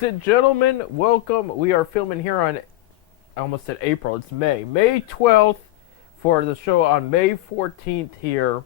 Ladies and gentlemen, welcome. We are filming here on, I almost said April, it's May. May 12th for the show on May 14th here.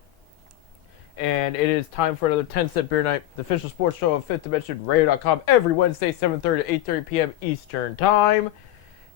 And it is time for another 10 Cent Beer Night, the official sports show of 5th Dimension Radio.com every Wednesday, 7:30 to 8:30 p.m. Eastern Time.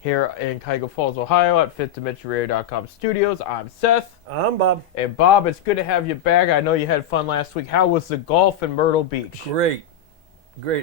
Here in Cuyahoga Falls, Ohio at 5th Dimension Radio.com studios. I'm Seth. I'm Bob. And Bob, it's good to have you back. I know you had fun last week. How was the golf in Myrtle Beach? Great.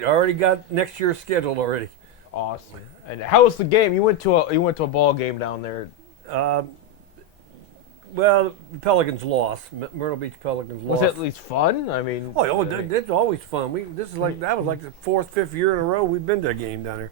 Already got next year scheduled already. Awesome. And how was the game? You went to a ball game down there. Well, Pelicans lost. Myrtle Beach Pelicans lost. Was it at least fun? I mean, it's always fun. That was like the fourth, fifth year in a row we've been to a game down there.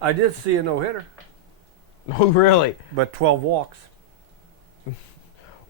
I did see a no-hitter. Oh, really? But 12 walks.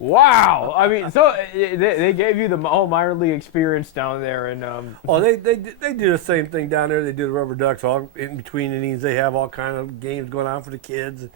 Wow. I mean, so they gave you the whole minor league experience down there, and they do the same thing down there. They do the Rubber Ducks. All in between innings, they have all kind of games going on for the kids.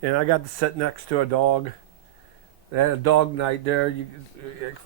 And I got to sit next to a dog. They had a dog night there.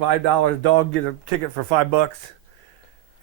$5 dog, get a ticket for $5.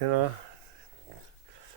You know,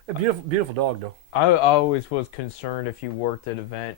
a beautiful dog though. I always was concerned if you worked at an event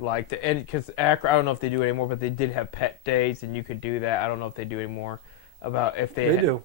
like the, and because Akron, I don't know if they do it anymore, but they did have pet days, and you could do that. I don't know if they do anymore. About if they do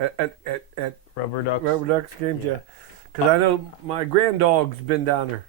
at Rubber Ducks games, yeah. Because I know my grand dog's been down there.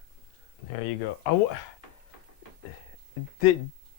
There you go.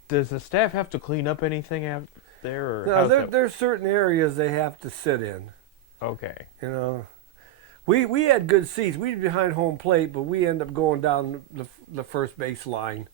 Does the staff have to clean up anything out there? Or no, there's certain areas they have to sit in. Okay. You know, we had good seats. We were behind home plate, but we ended up going down the first base line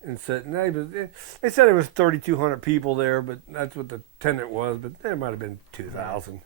and sitting. They said it was 3,200 people there, but that's what the attendant was. But there might have been 2,000.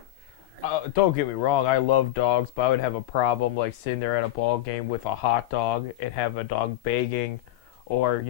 Don't get me wrong, I love dogs, but I would have a problem like sitting there at a ball game with a hot dog and have a dog begging, or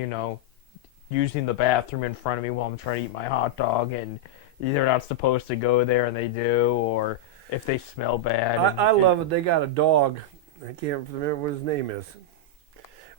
using the bathroom in front of me while I'm trying to eat my hot dog, and they're not supposed to go there and they do, or if they smell bad. I love it. They got a dog. I can't remember what his name is.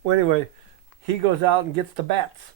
Well, anyway, he goes out and gets the bats.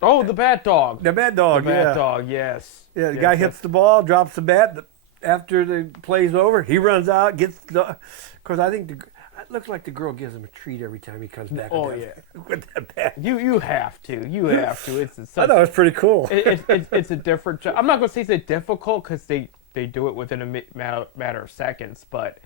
Oh, the bat dog. The bat dog, The bat dog, yes. Yeah, the guy hits the ball, drops the bat. After the play's over, he runs out, gets the... Because I think it looks like the girl gives him a treat every time he comes back with that bat. You have to. You have to. It's I know, it's pretty cool. It's a different job. I'm not going to say it's difficult because they do it within a matter of seconds, but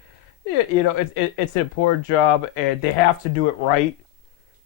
it's an important job, and they have to do it right.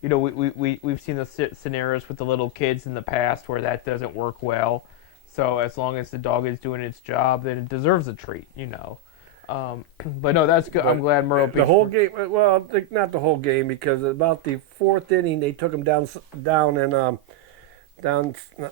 We've seen the scenarios with the little kids in the past where that doesn't work well. So as long as the dog is doing its job, then it deserves a treat. But no, that's good. I'm glad Myrtle Beach. The whole game. Well, not the whole game, because about the fourth inning they took him down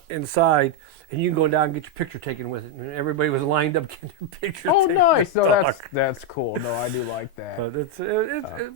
inside, and you can go down and get your picture taken with it. And everybody was lined up getting their pictures. Oh, taken nice! with No, that's cool. No, I do like that.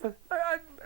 But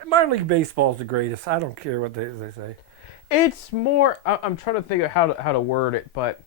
minor league baseball is the greatest. I don't care what they say. It's more. I'm trying to think of how to word it, but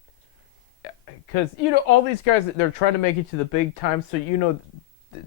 because all these guys, they're trying to make it to the big time, so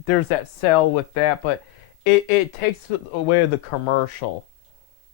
there's that sell with that, but it takes away the commercial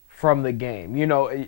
from the game.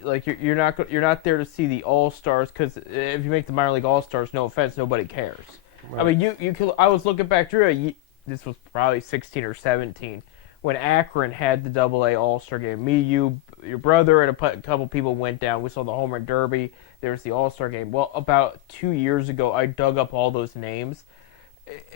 Like you're not there to see the All-Stars, because if you make the minor league All-Stars, no offense, nobody cares. Right. I mean, I was looking back through this was probably 16 or 17 when Akron had the AA All-Star game. Me, you, your brother, and a couple people went down. We saw the Home Run Derby. There's the All-Star game. Well, about 2 years ago, I dug up all those names.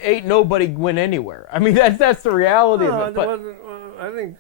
Ain't nobody went anywhere. I mean, that's the reality of it. But I think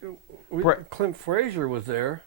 Clint Frazier was there.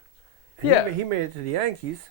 Yeah, he made it to the Yankees.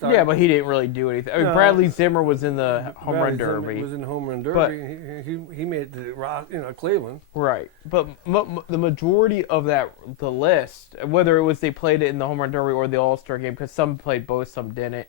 Yeah, but he didn't really do anything. I mean, Bradley Zimmer was in the Home Run Derby. He was in the Home Run Derby. He made it to Cleveland. Right, but the majority of the list, whether it was they played it in the Home Run Derby or the All-Star game, because some played both, some didn't.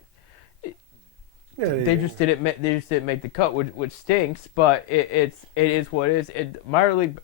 They just didn't make the cut, which stinks. But it is what it is. Minor league,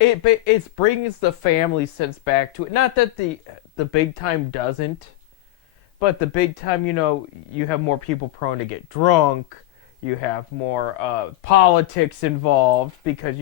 it brings the family sense back to it. Not that the big time doesn't. But the big time, you have more people prone to get drunk. You have more politics involved because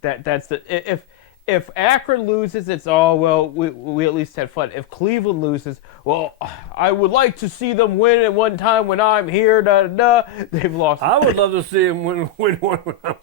that's the if Akron loses, it's we at least had fun. If Cleveland loses, well, I would like to see them win at one time when I'm here. Da da da. They've lost. I would love to see them win one when I'm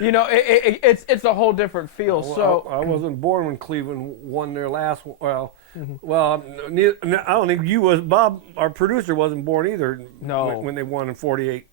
It's a whole different feel. Well, So I wasn't born when Cleveland won their last. Well, I don't think you was. Bob, our producer, wasn't born either. No. When they won in '48.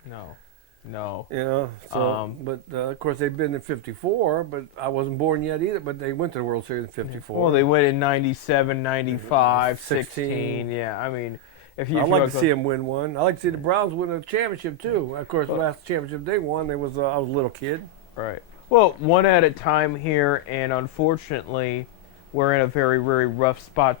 no. You know, so but of course they've been in '54, but I wasn't born yet either. But they went to the World Series in '54. Well, they went in 97, 95, 16. 16. Yeah, I mean, if I'd you like to see them win one. I'd like to see the Browns win a championship too. Of course, the last championship they won, I was a little kid. Right. Well, one at a time here, and unfortunately, we're in a very, very rough spot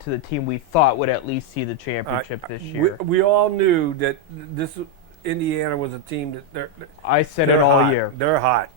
to the team we thought would at least see the championship this year. We all knew that this Indiana was a team that I said they're it all hot. year. They're hot.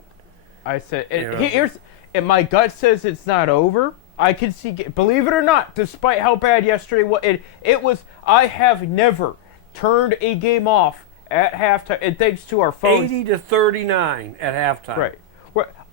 I said, You know. and my gut says it's not over. I can see, believe it or not, despite how bad yesterday was, it was. I have never turned a game off at halftime. And thanks to our phones. 80-39 at halftime. Right.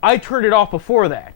I turned it off before that.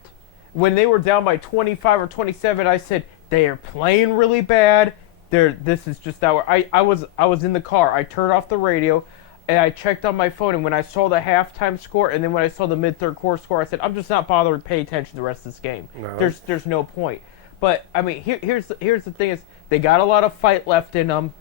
When they were down by 25 or 27, I said they are playing really bad. This is just our. I was in the car. I turned off the radio, and I checked on my phone. And when I saw the halftime score, and then when I saw the mid-third quarter score, I said I'm just not bothering to pay attention to the rest of this game. No. There's no point. But I mean, here's the thing: is they got a lot of fight left in them.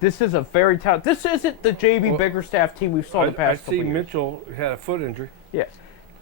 This is a very talented. This isn't the JB Bickerstaff team we saw the past couple I see years. Mitchell had a foot injury. Yeah.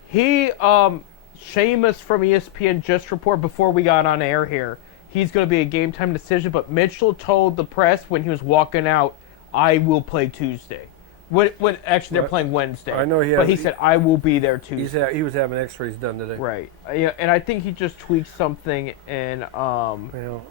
He, Seamus from ESPN just reported before we got on air here, he's going to be a game time decision, but Mitchell told the press when he was walking out, I will play Tuesday. When actually they're playing Wednesday. I know but he said, I will be there Tuesday. He was having x-rays done today. Right. Yeah, and I think he just tweaked something and,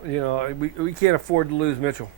we can't afford to lose Mitchell.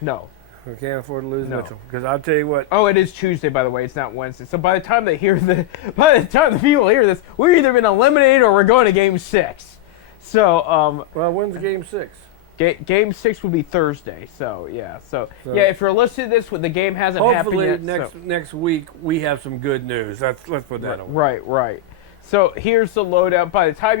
no. We can't afford to lose No. Mitchell. Because I'll tell you what. Oh, it is Tuesday, by the way. It's not Wednesday. So by the time the people hear this, we're either been eliminated or we're going to Game 6. So, Well, when's Game 6? Game 6 would be Thursday. So yeah. So yeah, if you're listening to this, the game hasn't happened Hopefully yet. next week we have some good news. Let's put that on. Right. So here's the lowdown. By the time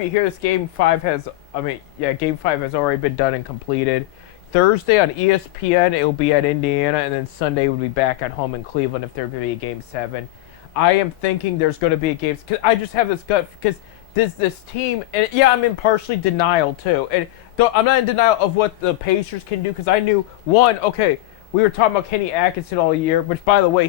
you hear this, Game 5 has already been done and completed. Thursday on ESPN, it will be at Indiana, and then Sunday will be back at home in Cleveland if there will be a Game 7. I am thinking there's going to be a game, because I just have this gut, because this team, and yeah, I'm in partially denial too. And though I'm not in denial of what the Pacers can do, because I knew, we were talking about Kenny Atkinson all year, which, by the way,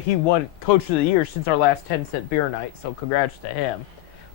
he won Coach of the Year since our last 10-cent beer night, so congrats to him.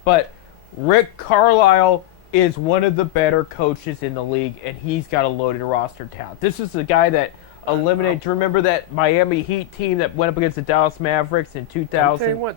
But Rick Carlisle is one of the better coaches in the league, and he's got a loaded roster talent. This is the guy that eliminated. Do you remember that Miami Heat team that went up against the Dallas Mavericks in 2000? I'll tell you what,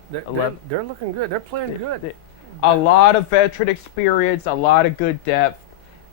they're looking good. They're playing good. A lot of veteran experience, a lot of good depth,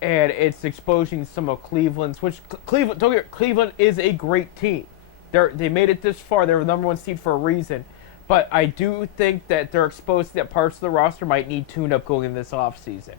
and it's exposing some of Cleveland's. Which Cleveland is a great team. They made it this far. They were the number one seed for a reason. But I do think that they're exposed that parts of the roster might need tune-up going in this offseason.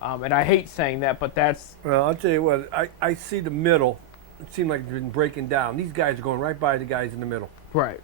And I hate saying that, but that's... Well, I'll tell you what, I see the middle. It seemed like it's been breaking down. These guys are going right by the guys in the middle. Right.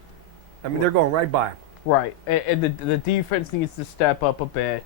I mean, they're going right by them. Right. And the defense needs to step up a bit.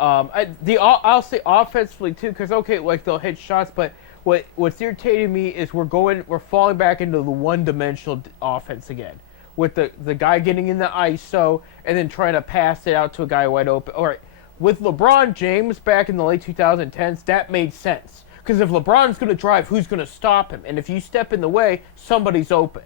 I'll say offensively, too, because, they'll hit shots, but what's irritating me is we're falling back into the one-dimensional offense again. With the guy getting in the ISO and then trying to pass it out to a guy wide open. All right. With LeBron James back in the late 2010s, that made sense. Because if LeBron's going to drive, who's going to stop him? And if you step in the way, somebody's open.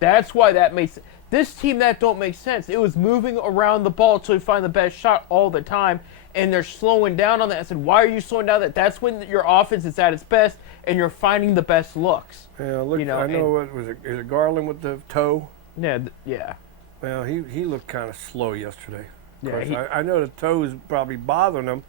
That's why that makes sense. This team, that don't make sense. It was moving around the ball until you find the best shot all the time, and they're slowing down on that. I said, why are you slowing down that? That's when your offense is at its best, and you're finding the best looks. Yeah, look, what was it? Is it Garland with the toe? Yeah. Well, he looked kind of slow yesterday. Yeah, I know the toe's probably bothering him.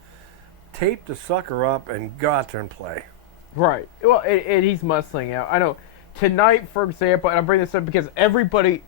Tape the sucker up and go out there and play. Right. Well, and he's muscling out. I know. Tonight, for example, and I'm bringing this up because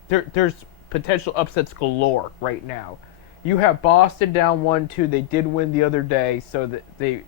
there's potential upsets galore right now. You have Boston down 1-2. They did win the other day, so that they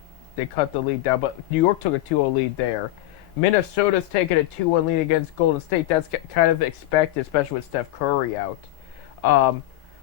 cut the lead down. But New York took a 2-0 lead there. Minnesota's taken a 2-1 lead against Golden State. That's kind of expected, especially with Steph Curry out.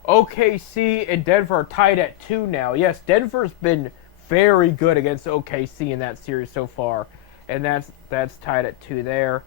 OKC and Denver are tied at 2 now. Yes, Denver's been very good against OKC in that series so far, and that's tied at 2 there.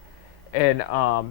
And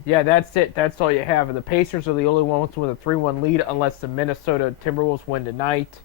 yeah, that's it. That's all you have. And the Pacers are the only ones with a 3-1 lead, unless the Minnesota Timberwolves win tonight.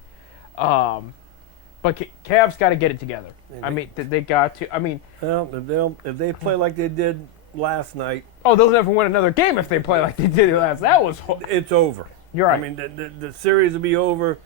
But Cavs got to get it together. I mean, they got to. I mean, Well, if they play like they did last night, oh, they'll never win another game if they play like they did last. That was. it's over. You're right. I mean, the series will be over,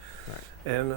and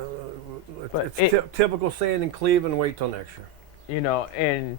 But it's typical saying in Cleveland, wait till next year. You know, and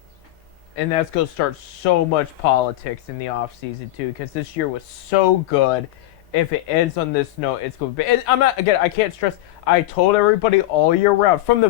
that's going to start so much politics in the offseason too, because this year was so good. If it ends on this note, it's going to be. And I'm not, again, I can't stress. I told everybody all year round from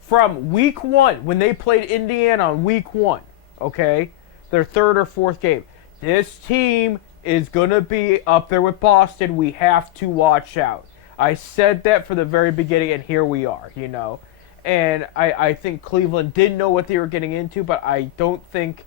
from week one when they played Indiana on week one. Okay, their third or fourth game. This team is going to be up there with Boston. We have to watch out. I said that from the very beginning, and here we are. You know. And I think Cleveland did know what they were getting into, but I don't think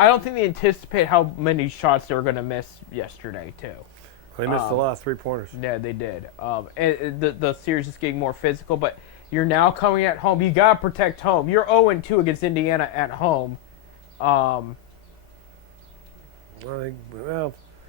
they anticipate how many shots they were going to miss yesterday too. They missed a lot of 3-pointers. Yeah, they did. And the series is getting more physical, but you're now coming at home. You got to protect home. You're 0-2 against Indiana at home. Well,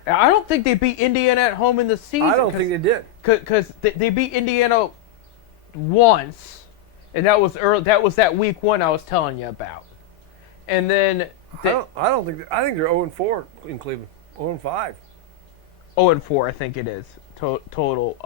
I don't think they beat Indiana at home in the season. I don't think they did. Because they beat Indiana once, and that was early. That was that week one I was telling you about. And then I don't think. I think they're 0-4 in Cleveland. 0-5 0-4, I think it is total.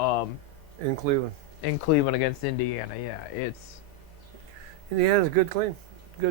in Cleveland. In Cleveland against Indiana, yeah, it's. Indiana's a good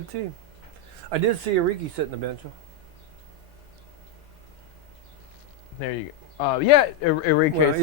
team. I did see Ariki sitting the bench. There you go. Yeah, Enrique. Well,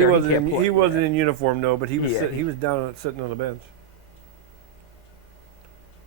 he wasn't in uniform, no, but he was he was down sitting on the bench.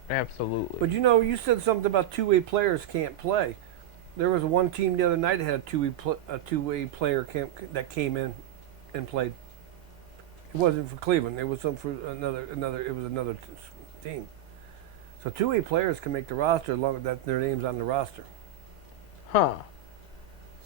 Absolutely. But you said something about two-way players can't play. There was one team the other night that had a two-way player that came in and played. It wasn't for Cleveland. It was some for another. It was another team. So two-way players can make the roster as long as that their name's on the roster. Huh.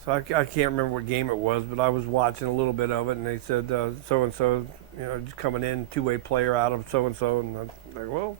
So I can't remember what game it was, but I was watching a little bit of it, and they said so and so, just coming in, two-way player out of so and so, and I'm like, well,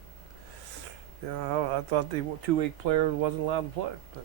I thought the two-way player wasn't allowed to play. But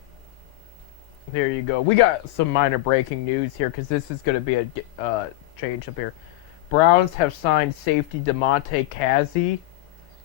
there you go. We got some minor breaking news here because this is going to be a change up here. Browns have signed safety DeMonte Casey.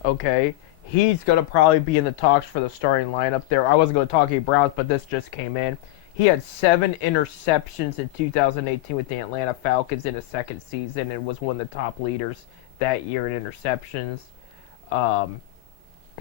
Okay. He's going to probably be in the talks for the starting lineup there. I wasn't going to talk any Browns, but this just came in. He had 7 interceptions in 2018 with the Atlanta Falcons in his second season and was one of the top leaders that year in interceptions.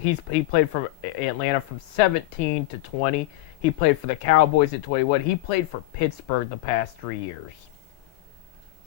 He played for Atlanta from 17 to 20. He played for the Cowboys at 21. He played for Pittsburgh the past 3 years.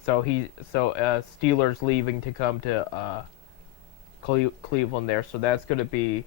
So Steelers leaving to come to Cleveland there. So that's going to be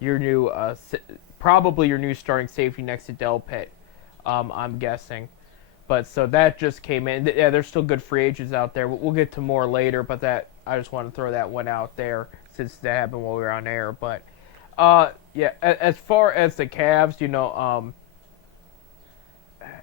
your new probably your new starting safety next to Delpit. I'm guessing. But so that just came in. Yeah, there's still good free agents out there. We'll get to more later, but I just want to throw that one out there since that happened while we were on air. But yeah, as far as the Cavs,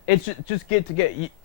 it's just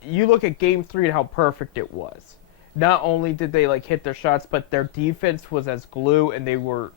you look at Game 3 and how perfect it was. Not only did they hit their shots, but their defense was as glue, and they were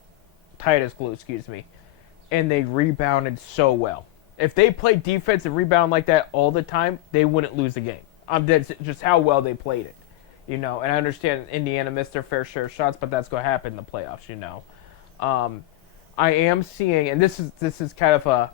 tight as glue. Excuse me, and they rebounded so well. If they played defense and rebound like that all the time, they wouldn't lose a game. That's just how well they played it, And I understand Indiana missed their fair share of shots, but that's going to happen in the playoffs, I am seeing, and this is kind of a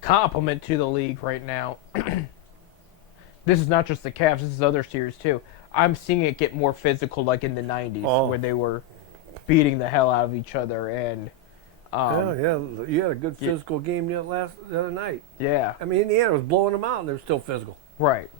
compliment to the league right now. This is not just the Cavs; this is other series too. I'm seeing it get more physical, like in the '90s, where they were beating the hell out of each other and. You had a good physical game the other night. Yeah. I mean, Indiana was blowing them out, and they were still physical. Right.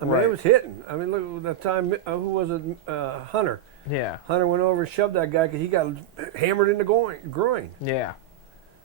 I mean, it was hitting. I mean, look at that time. Who was it? Hunter. Yeah. Hunter went over and shoved that guy because he got hammered in the groin. Yeah.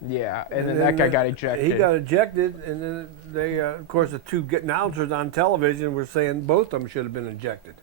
Yeah, and then that guy got ejected. He got ejected, and then they, of course, the two announcers on television were saying both of them should have been ejected.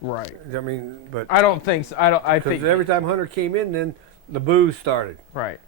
Right. I mean, but I don't think so. I think because every time Hunter came in, then the boos started. Right.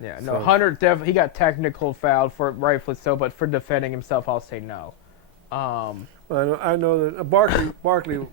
Yeah. No, Hunter he got technical fouled for rightfully so, but for defending himself, I'll say no. Well, I know that Barkley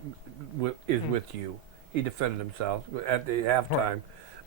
is with you. He defended himself at the halftime,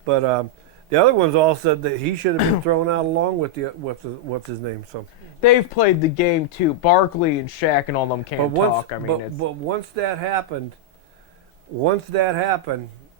but The other ones all said that he should have been thrown out along with the what's his name. So, They've played the game too. Barkley and Shaq and all them can't talk. I mean, but once that happened,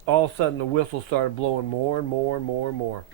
all of a sudden the whistle started blowing more and more and more and more.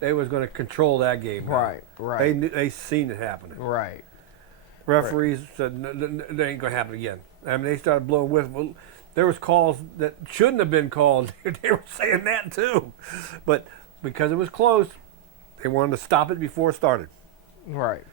They was going to control that game. right. They seen it happening. Right. Referees said no, they ain't going to happen again. I mean, they started blowing whistles. There was calls that shouldn't have been called. They were saying that too, but because it was close, they wanted to stop it before it started. Right.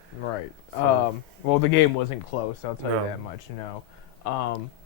So- Well, the game wasn't close. I'll tell you No. that much. No.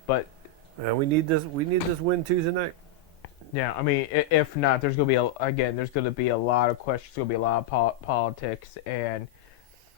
But We need this. We need this win Tuesday night. yeah, I mean, if not, there's gonna be there's gonna be a lot of questions. There's gonna be a lot of politics, and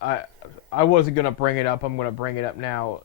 I wasn't gonna bring it up. I'm gonna bring it up now.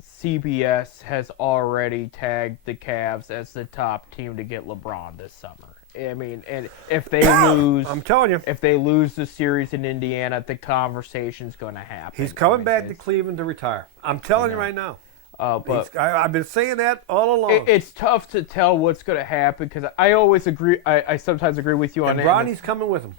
CBS has already tagged the Cavs as the top team to get LeBron this summer. I mean, and if they lose, I'm telling you, if they lose the series in Indiana, the conversation's going to happen. he's coming I mean, back to it's- Cleveland to retire. I'm telling you know. right now. But I've been saying that all along. it's tough to tell what's going to happen because I always agree. I sometimes agree with you on and it. Bronny's coming with him.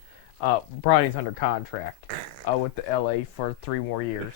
Bronny's under contract with the LA for 3 more years.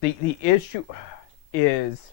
The issue is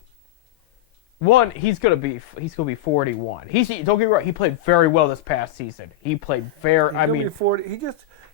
one, he's gonna be 41. Don't get me wrong, he played very well this past season. He played very. He's gonna be 40.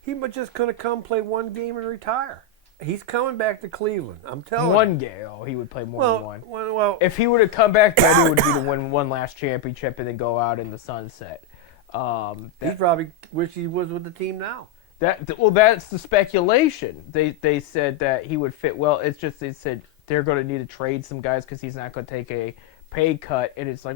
He might just gonna come play one game and retire. He's coming back to Cleveland. I'm telling you. one game. Oh, he would play more than one. Well, If he would have come back, then it would be to win one last championship and then go out in the sunset. he probably wish he was with the team now. That's the speculation. They said that he would fit well. It's just they said they're going to need to trade some guys because he's not going to take a pay cut. And it's like,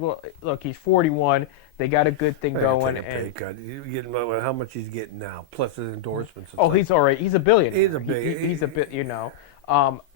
well, look, he's 41. They got a good thing going. Take a pay cut. You getting how much he's getting now, plus his endorsements. and Oh, stuff. he's all right. He's a billionaire. He's a big- He's a bit.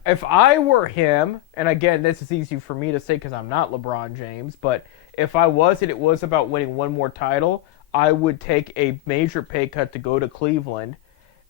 If I were him, and again, this is easy for me to say because I'm not LeBron James, but if I was and it was about winning one more title, I would take a major pay cut to go to Cleveland,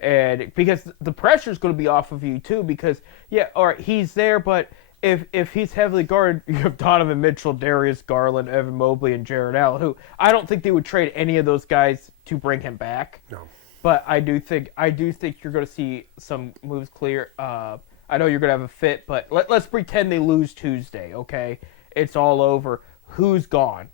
and because the pressure is going to be off of you too. Because yeah, all right, he's there, but if he's heavily guarded, you have Donovan Mitchell, Darius Garland, Evan Mobley, and Jared Allen, who I don't think they would trade any of those guys to bring him back. No. But I do think you're going to see some moves clear. I know you're going to have a fit, but let's pretend they lose Tuesday, okay? It's all over. Who's gone,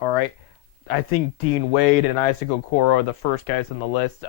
all right? I think Dean Wade and Isaac Okoro are the first guys on the list.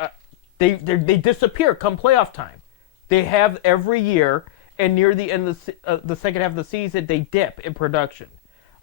They disappear come playoff time. They have every year, and near the end of the second half of the season, they dip in production.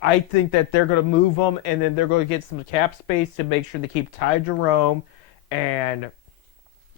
I think that they're going to move them, and then they're going to get some cap space to make sure they keep Ty Jerome and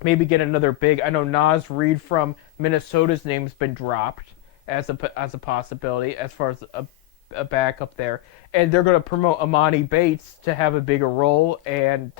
maybe get another big. I know Naz Reid from Minnesota's name's been dropped as a possibility as far as a backup there, and they're going to promote Amani Bates to have a bigger role. And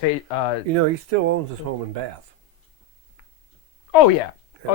he still owns his home in Bath. oh yeah, So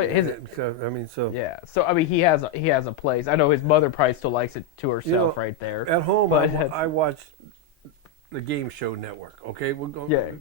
yeah. So I mean, he has a place. I know his mother probably still likes it to herself right there. At home, But I watch the Game Show Network. Okay, we'll go. Yeah.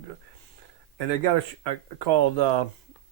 And they got called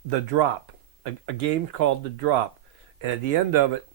The Drop, a game called The Drop, and at the end of it,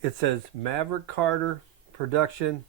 it says Maverick Carter production,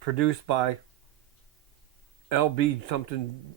produced by LB something.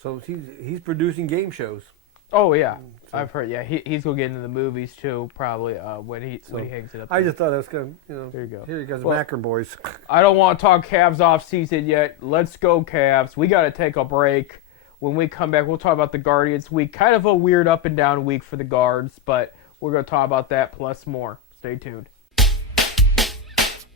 So he's producing game shows. Oh yeah, I've heard. Yeah, he's gonna get into the movies too, probably when he hangs it up. I just thought that was kind of, There you go. Here you guys, Well- Macker boys. I don't want to talk Cavs off season yet. Let's go Cavs. We got to take a break. When we come back, we'll talk about the Guardians week. Kind of a weird up and down week for the guards, but we're going to talk about that plus more. Stay tuned.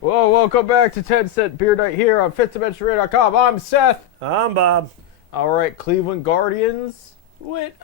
Well, welcome back to 10 Cent Beer Night here on FifthDimensionRadio.com. I'm Seth. I'm Bob. All right, Cleveland Guardians went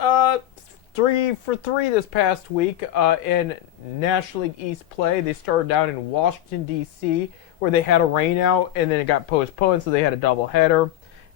3 for 3 this past week in National League East play. They started down in Washington, D.C., where they had a rainout, and then it got postponed, so they had a doubleheader.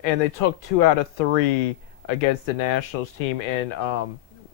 And they took 2 out of 3 against the Nationals team. And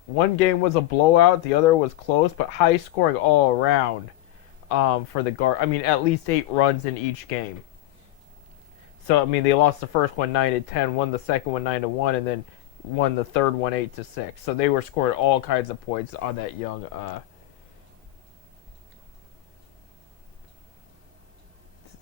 one game was a blowout. The other was close, but high scoring all around for the Guard. I mean, at least 8 runs in each game. So I mean, they lost the first one 9-10, won the second one 9-1, and then won the third one 8-6. So they were scoring all kinds of points on that young.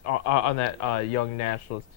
On that young nationalist.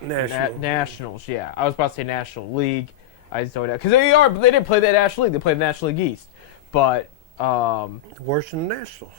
Nationals, yeah. I was about to say National League. I just don't know because they are. But they didn't play that National League. They played the National League East. But worse than the Nationals.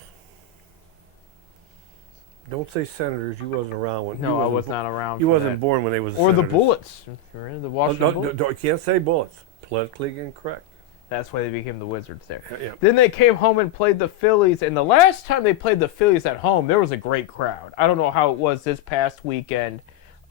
Don't say Senators. You wasn't around when. No, I was not around. You for wasn't that. born when they was. Or Senators. the Bullets. The Washington Bullets. You can't say Bullets. Politically incorrect. That's why they became the Wizards there. Yeah. Then they came home and played the Phillies. And the last time they played the Phillies at home, there was a great crowd. I don't know how it was this past weekend.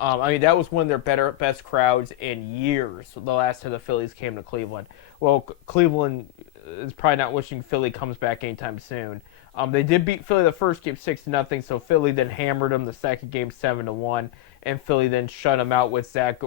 I mean, that was one of their best crowds in years. The last time the Phillies came to Cleveland. Well, Cleveland is probably not wishing Philly comes back anytime soon. They did beat Philly the first game 6-0. So Philly then hammered them the second game 7-1, and Philly then shut them out with Zach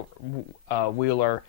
Wheeler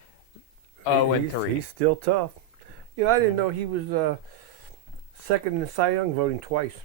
0-3. He's still tough. I didn't know he was second in the Cy Young voting twice.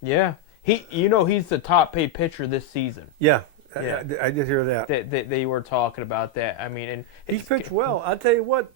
Yeah, he's the top paid pitcher this season. Yeah. Yeah. I did hear that. They were talking about that. I mean, and He's pitched well. I'll tell you what.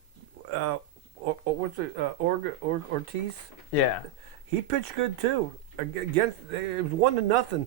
What's it? Ortiz. Yeah. He pitched good too. Against it was 1-0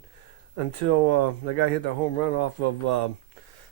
until the guy hit the home run off of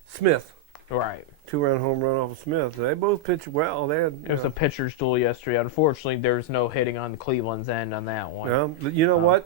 Smith. Right. 2-run home run off of Smith. They both pitched well. It was a pitcher's duel yesterday. Unfortunately, there was no hitting on Cleveland's end on that one. Yeah. You know what?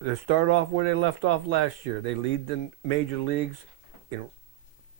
They start off where they left off last year. They lead the major leagues in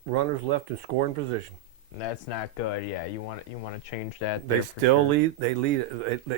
runners left in scoring position. That's not good. Yeah, you want to change that. They still lead. They lead.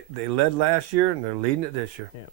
They led last year, and they're leading it this year. Yeah.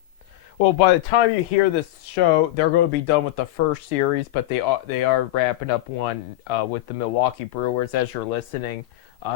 Well, by the time you hear this show, they're going to be done with the first series, but they are wrapping up one with the Milwaukee Brewers. As you're listening,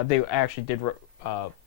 they actually did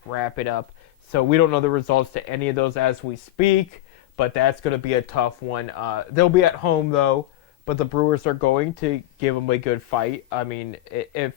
wrap it up. So we don't know the results to any of those as we speak. But that's going to be a tough one. They'll be at home, though, but the Brewers are going to give them a good fight. I mean, if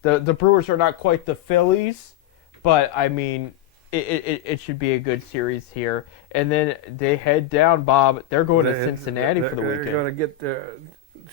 the Brewers are not quite the Phillies, but, I mean, it should be a good series here. And then they head down, Bob. They're going to Cincinnati for the weekend. They're going to get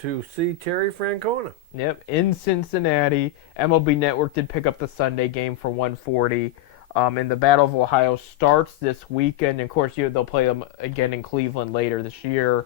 to see Terry Francona. Yep, in Cincinnati. MLB Network did pick up the Sunday game for 140. And the Battle of Ohio starts this weekend. And of course, they'll play them again in Cleveland later this year.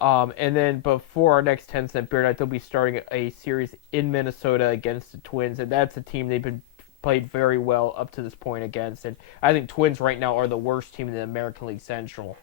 And then before our next 10-cent beer night, they'll be starting a series in Minnesota against the Twins. And that's a team they've been played very well up to this point against. And I think Twins right now are the worst team in the American League Central.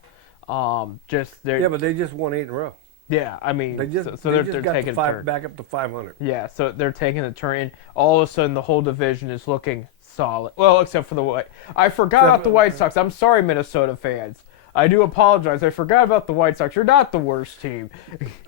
But they just won 8 in a row. Yeah, I mean, they're taking a turn. Back up to 500. Yeah, so they're taking a turn, and all of a sudden the whole division is looking solid. Well, except for the White. I forgot about the White Sox. I'm sorry, Minnesota fans. I do apologize. I forgot about the White Sox. You're not the worst team.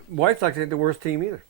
White Sox ain't the worst team either.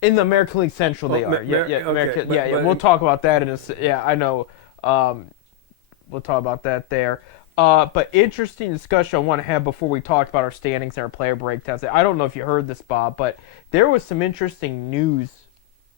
In the American League Central, they are. Yeah. We'll talk about that in a. Yeah, I know. We'll talk about that there. But interesting discussion I want to have before we talk about our standings and our player breakdowns. I don't know if you heard this, Bob, but there was some interesting news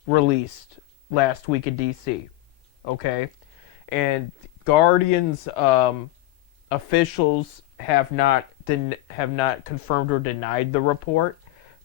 released last week in D.C. Okay, and Guardians officials have not confirmed or denied the report,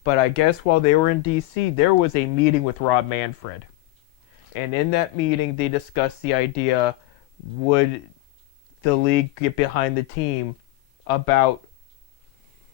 but I guess while they were in D.C., there was a meeting with Rob Manfred, and in that meeting they discussed the idea: would the league get behind the team about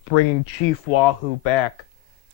bringing Chief Wahoo back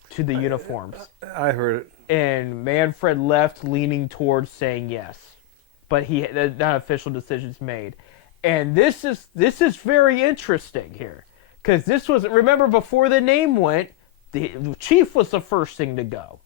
to the uniforms? I heard it. And Manfred left leaning towards saying yes. But not official decisions made. And this is very interesting here. Because this was, remember before the name went, the Chief was the first thing to go.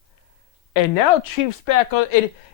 And now Chief's back on,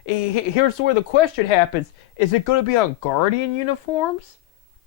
here's where the question happens. Is it going to be on Guardian uniforms?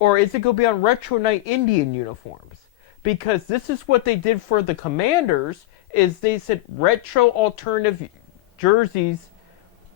Or is it going to be on Retro Night Indian uniforms? Because this is what they did for the Commanders, is they said retro alternative jerseys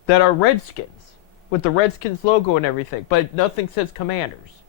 that are Redskins, with the Redskins logo and everything, but nothing says Commanders.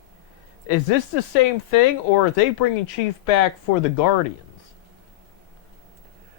Is this the same thing, or are they bringing Chief back for the Guardians?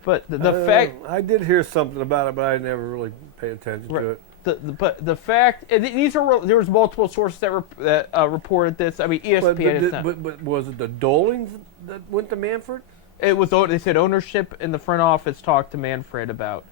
But the fact... I did hear something about it, but I never really paid attention to it. But the fact, these are, there was multiple sources that reported this. I mean, ESPN is not. But was it the Dolings that went to Manfred? It was. They said ownership in the front office talked to Manfred about.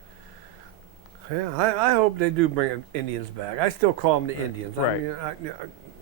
Yeah, I hope they do bring Indians back. I still call them the Indians. Right. I mean,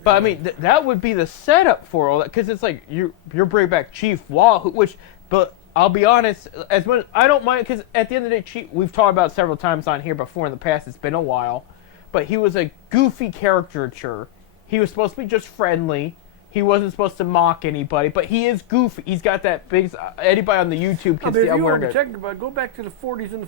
But I mean, that would be the setup for all that, because it's like you're bringing back Chief Wahoo, but I'll be honest, as much I don't mind, because at the end of the day, Chief, we've talked about several times on here before in the past. It's been a while, but he was a goofy caricature. He was supposed to be just friendly. He wasn't supposed to mock anybody, but he is goofy. He's got that big. Anybody on the YouTube can see if I'm you wearing want to a. check about, go back to the 40s and the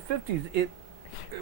50s.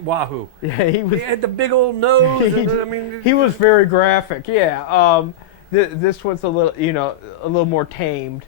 Wahoo. Yeah, he was. He had the big old nose. I mean, he was very graphic. Yeah. This one's a little, a little more tamed.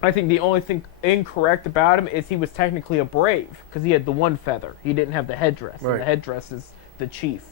I think the only thing incorrect about him is he was technically a brave because he had the one feather. He didn't have the headdress, right. And the headdress is the chief.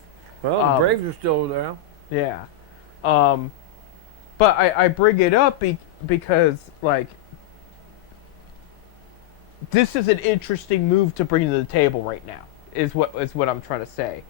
Well, the Braves are still there. Yeah. But I bring it up because like this is an interesting move to bring to the table right now. Is what I'm trying to say.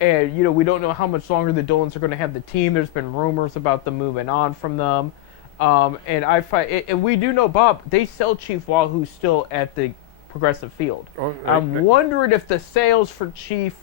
And, we don't know how much longer the Dolans are going to have the team. There's been rumors about them moving on from them. And and we do know, Bob, they sell Chief Wahoo still at the Progressive Field. I'm wondering if the sales for Chief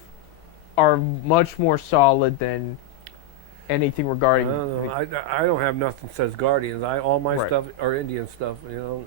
are much more solid than anything regarding. I don't know. I don't have nothing that says Guardians. All my Right. stuff are Indian stuff, and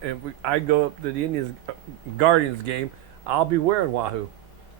if I go up to the Indians Guardians game, I'll be wearing Wahoo.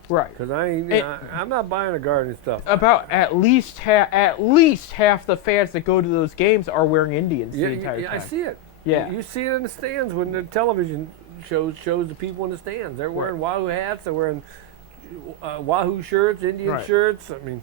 Right. Because I'm not buying the Guardian stuff. About at least half the fans that go to those games are wearing Indians the entire time. I see it. Yeah. You see it in the stands when the television shows the people in the stands. They're wearing Wahoo hats. They're wearing Wahoo shirts, Indian Right. shirts. I mean,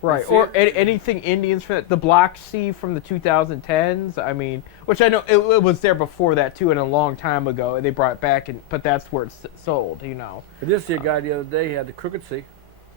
Right, see or it? anything Indians from the Black Sea from the 2010s. I mean, which I know it was there before that too, and a long time ago. They brought it back, but that's where it's sold. I did see a guy the other day. He had the Crooked Sea.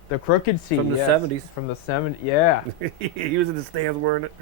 The Crooked Sea From the yes, 70s. From the 70s, yeah, He was in the stands wearing it.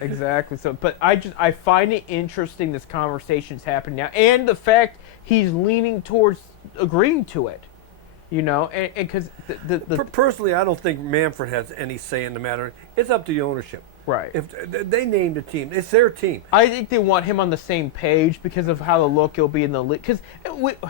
exactly. So, but I find it interesting this conversation's happening now, and the fact he's leaning towards agreeing to it. And because Personally, I don't think Manfred has any say in the matter. It's up to the ownership. right. If they named the team, it's their team. I think they want him on the same page because of how the look he'll be in the league. Because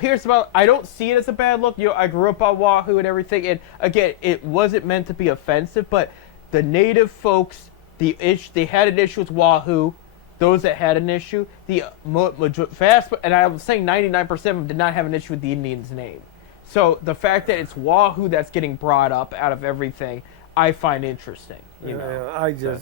here's about, I don't see it as a bad look. I grew up on Wahoo and everything, and again, it wasn't meant to be offensive. But the native folks, they had an issue with Wahoo. Those that had an issue, the vast, and I was saying 99% of them did not have an issue with the Indians' name. So the fact that it's Wahoo that's getting brought up out of everything, I find interesting. The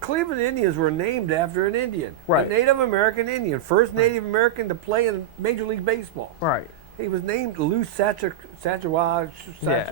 Cleveland Indians were named after an Indian, Right. a Native American Indian, first Native American to play in Major League Baseball. Right. He was named Lou Satchawaj,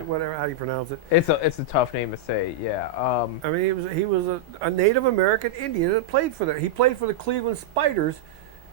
whatever how you pronounce it. It's a tough name to say. Yeah. I mean, he was a Native American Indian that played for He played for the Cleveland Spiders.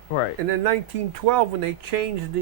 Right. And in 1912, when they changed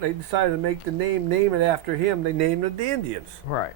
they decided to make the name it after him. They named it the Indians. Right.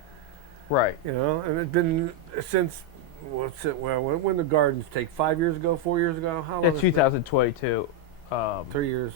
Right. And it's been since when the Gardens take 5 years ago, 4 years ago. How long? It's 2022. 3 years.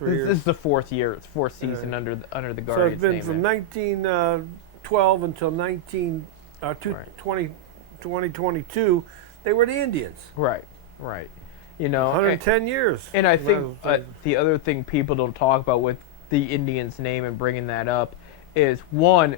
This is the fourth season under the Guardians. So it's been name from 1912 until 2022. They were the Indians. Right. Right. 110 years. And I think the other thing people don't talk about with the Indians name and bringing that up is one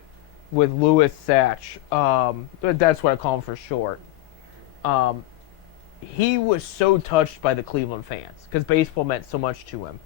with Louis Satch. That's what I call him for short. He was so touched by the Cleveland fans because baseball meant so much to him.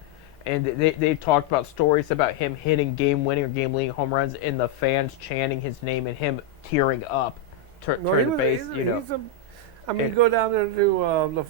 And they talked about stories about him hitting game-winning or game-leading home runs and the fans chanting his name and him tearing up to the base. You go down there to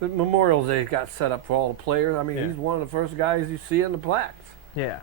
the memorials they got set up for all the players. I mean, he's one of the first guys you see in the plaques. Yeah.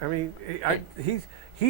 I mean, he's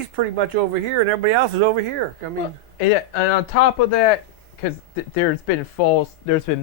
pretty much over here, and everybody else is over here. I mean, and on top of that, because there's been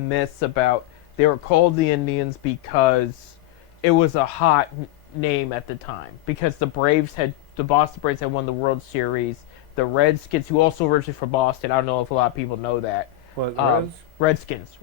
myths about they were called the Indians because it was a hot name at the time. Because the Boston Braves had won the World Series. The Redskins, who also originally from Boston, I don't know if a lot of people know that. what, Redskins.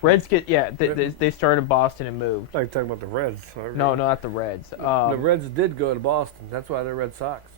Yeah, they started in Boston and moved. I thought you were talking about the Reds. No, not the Reds. The Reds did go to Boston. That's why they're Red Sox.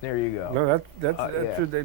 There you go. No, that's Yeah. true. They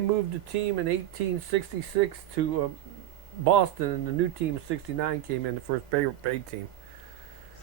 moved the team in 1866 to Boston, and the new team in '69 came in, the first paid team.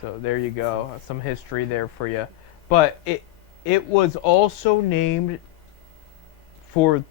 So there you go. Some history there for you. But it was also named for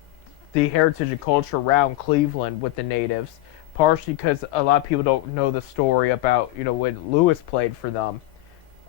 the heritage and culture around Cleveland with the natives, partially because a lot of people don't know the story about, when Lewis played for them.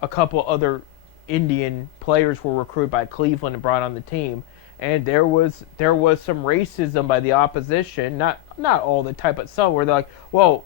A couple other Indian players were recruited by Cleveland and brought on the team, and there was some racism by the opposition, not all the time, but some, where they're like, well,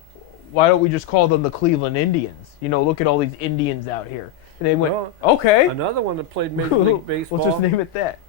why don't we just call them the Cleveland Indians? Look at all these Indians out here. And they went, Well, okay, Another one that played Major League Baseball we'll just name it that.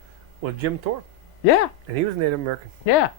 was Jim Thorpe, Yeah, and he was Native American. yeah.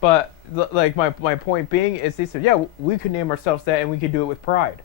But like my point being is, they said, yeah, we could name ourselves that, and we could do it with pride.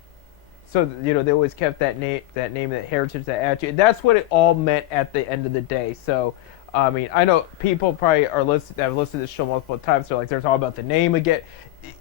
So they always kept that name, that heritage, that attitude. That's what it all meant at the end of the day. So, I mean, I know people probably have listened to this show multiple times. So, like, they're talking about the name again.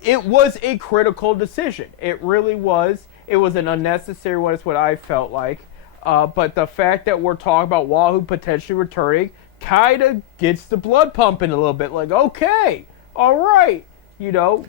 It was a critical decision. It really was. It was an unnecessary one. Is what I felt like. But the fact that we're talking about Wahoo potentially returning kind of gets the blood pumping a little bit. Like, okay, all right,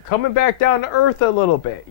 coming back down to earth a little bit,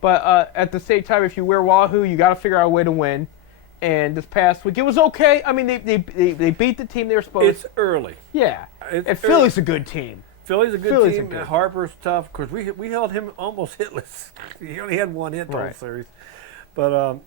But at the same time, if you wear Wahoo, you got to figure out a way to win. And this past week, it was okay. I mean, they beat the team they were supposed It's early. Yeah. It's And Philly's a good team. Philly's a good Philly's team. a good. Harper's tough. Of course, we held him almost hitless. He only had one hit the whole Right. series. But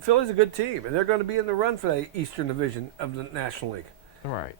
Philly's a good team, and they're going to be in the run for the Eastern Division of the National League. Right.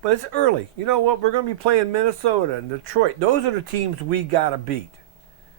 But it's early. You know what? We're going to be playing Minnesota and Detroit. Those are the teams we got to beat.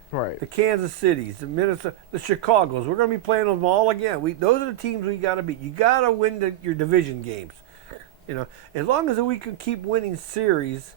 Right. The Kansas Cities, the Minnesota, the Chicagos. We're going to be playing them all again. Those are the teams we got to beat. You got to win your division games. As long as we can keep winning series,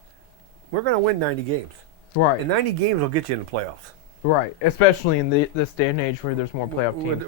we're going to win 90 games. Right. And 90 games will get you in the playoffs. Right. Especially in this day and age where there's more playoff teams.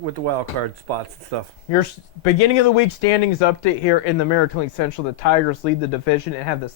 With the wild card spots and stuff. Your beginning of the week standings update here in the American League Central. The Tigers lead the division and have the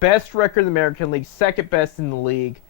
best record in the American League, second best in the league,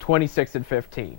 26-15.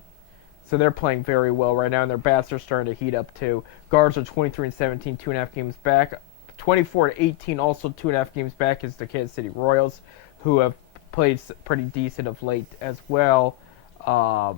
So they're playing very well right now, and their bats are starting to heat up too. Guards are 23-17, 2.5 games back. 24-18, also 2.5 games back, is the Kansas City Royals, who have played pretty decent of late as well. I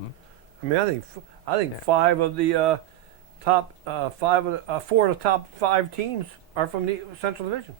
think five of the top four of the top five teams are from the Central Division.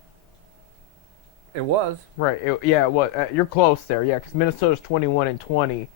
It was Right. You're close there. Yeah, because Minnesota's 21-20,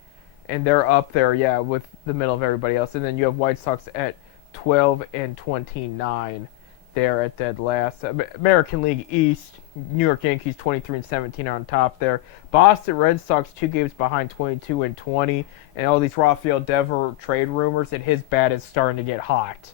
and they're up there. Yeah, with the middle of everybody else, and then you have White Sox at 12-29. There at dead last. American League East, New York Yankees 23-17 are on top there. Boston Red Sox 2 games behind, 22-20, and all these Rafael Devers trade rumors, and his bat is starting to get hot.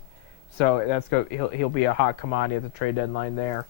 So he'll be a hot commodity at the trade deadline there.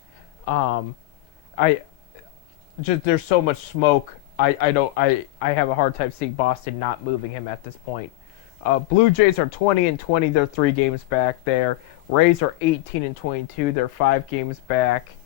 There's so much smoke. I have a hard time seeing Boston not moving him at this point. Blue Jays are 20-20. They're 3 games back there. Rays are 18-22. They're 5 games back.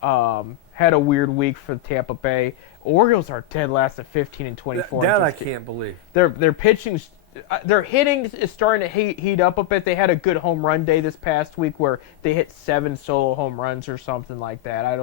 Had a weird week for Tampa Bay. Orioles are dead last at 15-24. that I can't believe. Their pitching, their hitting is starting to heat up a bit. They had a good home run day this past week where they hit 7 solo home runs or something like that.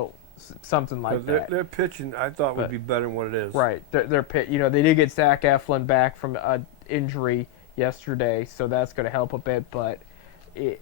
Something like that. Their pitching, I thought, would be better than what it is. Right. They did get Zach Eflin back from an injury yesterday, so that's going to help a bit, but they're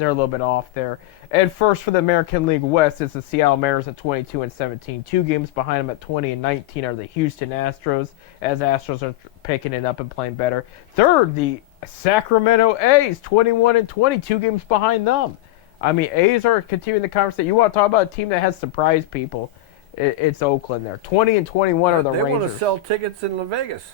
a little bit off there. And first for the American League West is the Seattle Mariners at 22-17. 2 games behind them at 20-19 are the Houston Astros, as Astros are picking it up and playing better. Third, the Sacramento A's, 21-20, 2 games behind them. I mean, A's are continuing the conversation. You want to talk about a team that has surprised people? It's Oakland there. 20-21 are the Rangers. They Rangers. want to sell tickets in Las Vegas.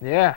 Yeah.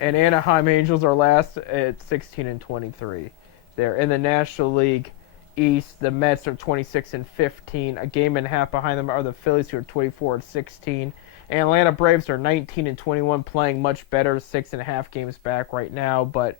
And Anaheim Angels are last at 16-23. There in the National League East, the Mets are 26-15. A game and a half behind them are the Phillies, who are 24-16. And Atlanta Braves are 19-21, playing much better, 6.5 games back right now. But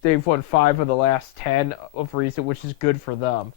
they've won 5 of the last 10 of recent, which is good for them.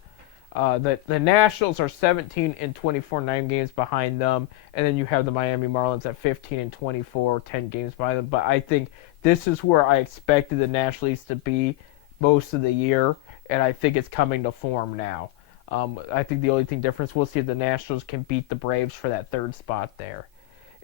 The Nationals are 17-24, 9 games behind them, and then you have the Miami Marlins at 15-24, 10 games behind them. But I think this is where I expected the National League to be most of the year, and I think it's coming to form now. I think the only thing difference, we'll see if the Nationals can beat the Braves for that third spot there.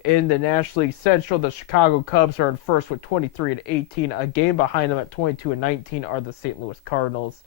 In the National League Central, the Chicago Cubs are in first with 23-18. A game behind them at 22-19 are the St. Louis Cardinals.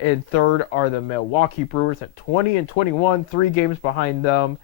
In third are the Milwaukee Brewers at 20-21, 3 games behind them.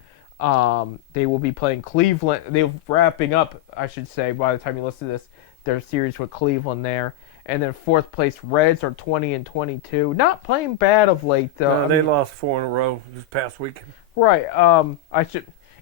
They will be playing Cleveland. They're wrapping up, I should say, by the time you listen to this, their series with Cleveland there. And then fourth place Reds are 20-22. Not playing bad of late though. They lost 4 in a row this past week. Right.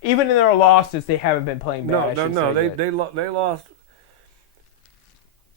Even in their losses, they haven't been playing bad. No. They lost.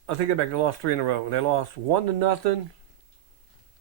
I take it back. They lost 3 in a row. They lost 1-0.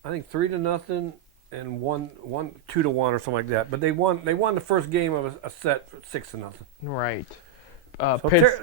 I think 3-0 and 2-1 or something like that. But they won. They won the first game of a set 6-0. Right.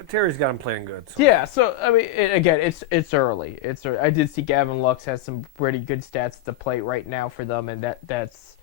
Terry's got him playing good. So. Yeah. So I mean, again, it's early. I did see Gavin Lux has some pretty good stats at the plate right now for them, and that's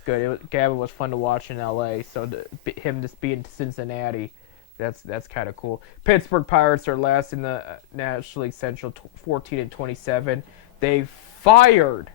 good. Gavin was fun to watch in L.A. So him just being Cincinnati, that's kind of cool. Pittsburgh Pirates are last in the National League Central, 14-27. They fired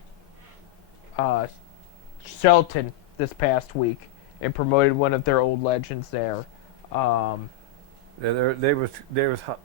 Shelton this past week and promoted one of their old legends there. They was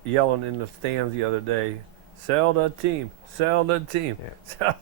yelling in the stands the other day, "Sell the team, sell the team." Yeah.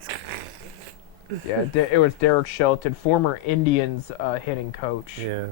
Yeah, it was Derek Shelton, former Indians hitting coach. Yeah.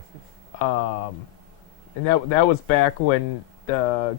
And that was back when the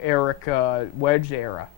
Eric Wedge era.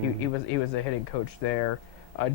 He was a hitting coach there.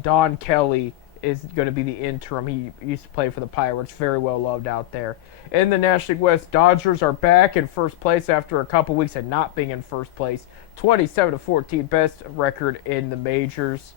Don Kelly is going to be the interim. He used to play for the Pirates, very well loved out there. In the National League West, Dodgers are back in first place after a couple weeks of not being in first place. 27-14, best record in the majors.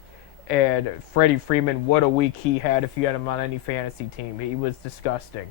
And Freddie Freeman, what a week he had if you had him on any fantasy team. He was disgusting.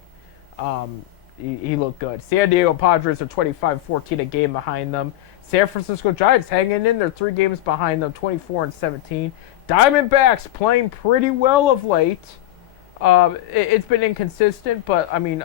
He looked good. San Diego Padres are 25-14, a game behind them. San Francisco Giants hanging in there, 3 games behind them, 24-17. Diamondbacks playing pretty well of late. It's been inconsistent, but, I mean,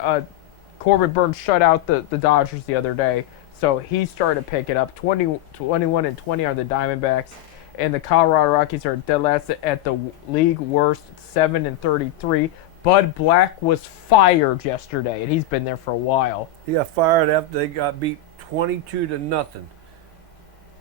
Corbin Burns shut out the Dodgers the other day, so he started to pick it up. 21-20 are the Diamondbacks. And the Colorado Rockies are dead last at the league worst, 7-33. Bud Black was fired yesterday, and he's been there for a while. He got fired after they got beat 22-0.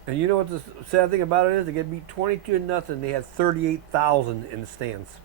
And you know what the sad thing about it is? They get beat 22-0. They had 38,000 in the stands.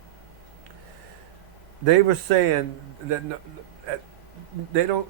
They were saying that they don't.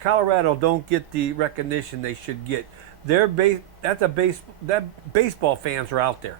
Colorado don't get the recognition they should get. That baseball fans are out there.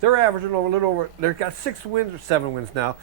They're averaging over a little over. They've got 6 wins or 7 wins now.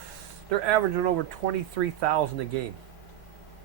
They're averaging over 23,000 a game,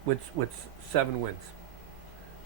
with 7 wins.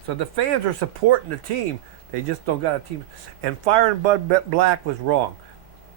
So the fans are supporting the team. They just don't got a team. And firing Bud Black was wrong.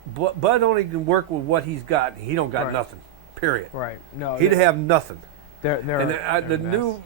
Bud only can work with what he's got. He don't got nothing. Period. Right. No. He'd have nothing. The new.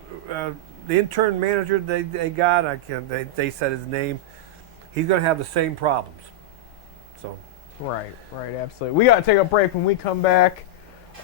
The intern manager they got, they said his name. He's going to have the same problems. So. Right, absolutely. We got to take a break. When we come back,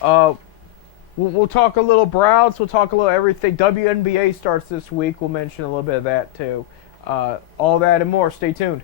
we'll talk a little Browns. We'll talk a little everything. WNBA starts this week. We'll mention a little bit of that too. All that and more. Stay tuned.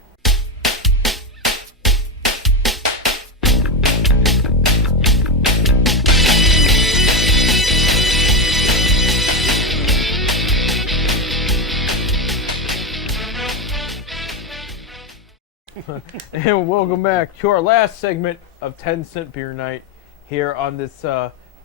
And welcome back to our last segment of 10 Cent Beer Night here on this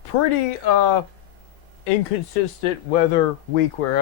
pretty inconsistent weather week we're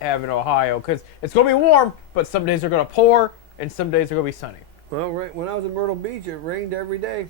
having in Ohio, because it's going to be warm, but some days are going to pour and some days are going to be sunny. Well, right, when I was in Myrtle Beach, it rained every day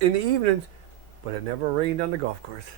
in the evenings, but it never rained on the golf course.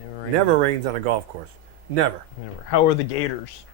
Never rains on a golf course. Never. How are the Gators?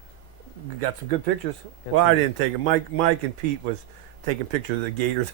Got some good pictures. I didn't take them. Mike and Pete was taking pictures of the Gators.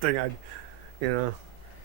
Thing,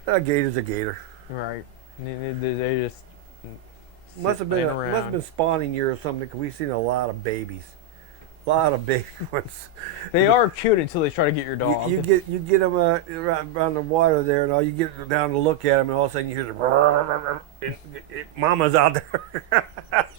a Gator's a Gator. Right. They just must have been spawning year or something, because we've seen a lot of babies. A lot of big ones. They are cute until they try to get your dog. You get them around the water there, and all you get down to look at them, and all of a sudden you hear the Mama's out there.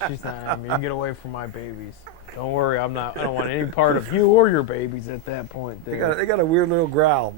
She's not having me. You get away from my babies. Don't worry, I don't want any part of you or your babies at that point. They got a weird little growl.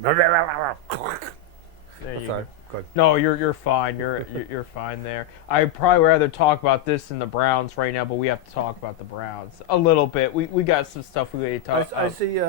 There you Sorry. go. Go ahead. No, you're fine. You're fine there. I'd probably rather talk about this than the Browns right now, but we have to talk about the Browns a little bit. We got some stuff we need to talk. I see.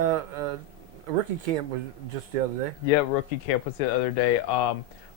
Rookie camp was just the other day. Yeah, rookie camp was the other day.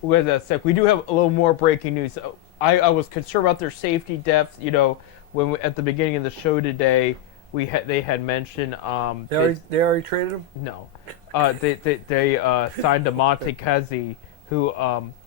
With that said, we do have a little more breaking news. I was concerned about their safety depth. You know, when at the beginning of the show today, they had mentioned They already traded him. no, they signed Monte Kazee, who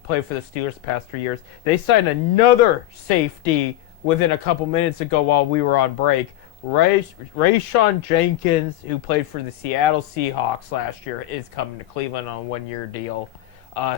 played for the Steelers the past 3 years. They signed another safety within a couple minutes ago while we were on break. Rayshawn Jenkins, who played for the Seattle Seahawks last year, is coming to Cleveland on a 1-year deal.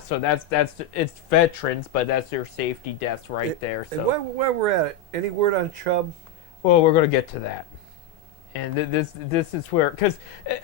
So that's it's veterans, but that's their safety depth right there. So And while we're at it, any word on Chubb? well, we're going to get to that. And this is where, because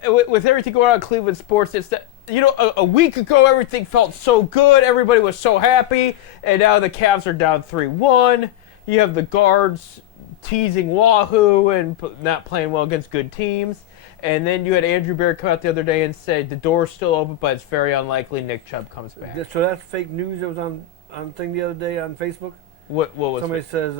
with everything going on in Cleveland sports, it's that, you know, a week ago everything felt so good, everybody was so happy, and now the Cavs are down 3-1. You have the guards teasing Wahoo and not playing well against good teams. And then you had Andrew Berry come out the other day and say the door's still open, but it's very unlikely Nick Chubb comes back. So that's fake news that was on thing the other day on Facebook. What was Somebody it? says,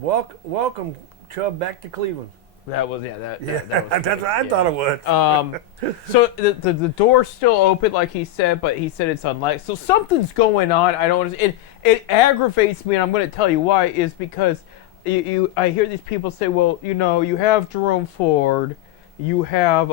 "Welcome Chubb back to Cleveland." That was that was That's fake, what I yeah. thought it was. So the door's still open, like he said, but he said it's unlikely. So something's going on. I don't understand. It aggravates me, and I'm going to tell you why. Is because I hear these people say, well, you know, you have Jerome Ford, you have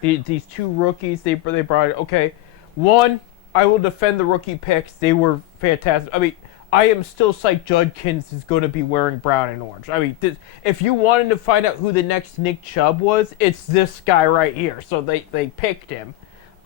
these two rookies they brought in. Okay, one, I will defend the rookie picks. They were fantastic. I mean, I am still psyched Judkins is going to be wearing brown and orange. I mean, if you wanted to find out who the next Nick Chubb was, it's this guy right here. So they picked him.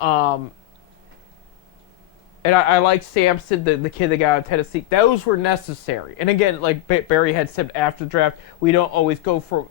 And I like Sampson, the kid that got out of Tennessee. Those were necessary. And again, like Barry had said after the draft, we don't always go for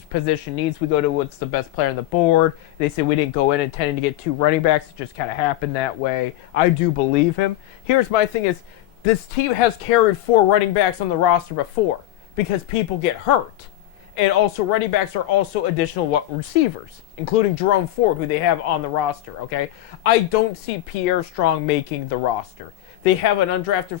position needs. We go to what's the best player on the board. They said we didn't go in intending to get 2 running backs. It just kind of happened that way. I do believe him. Here's my thing is, this team has carried 4 running backs on the roster before because people get hurt. And also running backs are also additional receivers, including Jerome Ford, who they have on the roster, okay? I don't see Pierre Strong making the roster. They have an undrafted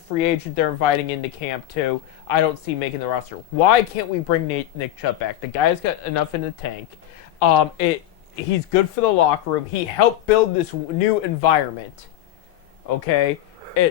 free agent they're inviting into camp, too. I don't see making the roster. Why can't we bring Nick Chubb back? The guy's got enough in the tank. He's good for the locker room. He helped build this new environment, okay?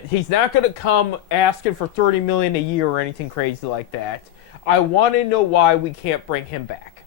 He's not going to come asking for $30 million a year or anything crazy like that. I want to know why we can't bring him back,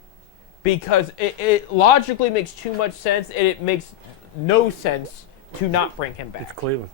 because it logically makes too much sense, and it makes no sense to not bring him back. It's Cleveland.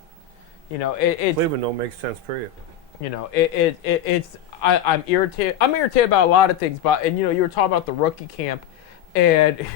You know, Cleveland don't make sense, period. You know, I'm irritated. I'm irritated about a lot of things, and you know, you were talking about the rookie camp, and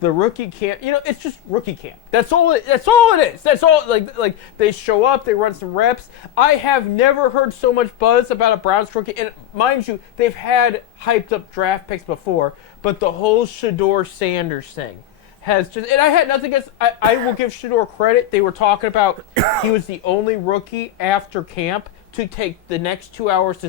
the rookie camp. You know, it's just rookie camp. That's all it is. That's all. Like they show up, they run some reps. I have never heard so much buzz about a Browns rookie. And mind you, they've had hyped up draft picks before, but the whole Shedeur Sanders thing has just. And I had nothing against. I will give Shedeur credit. They were talking about he was the only rookie after camp to take the next 2 hours to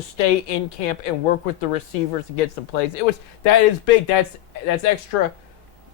stay in camp and work with the receivers and get some plays. That is big. That's extra.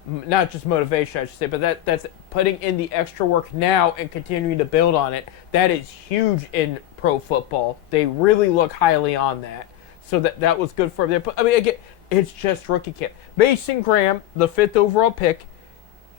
Not just motivation, I should say, but that's putting in the extra work now and continuing to build on it. That is huge in pro football. They really look highly on that. So that was good for them. But, I mean, again, it's just rookie camp. Mason Graham, the 5th overall pick,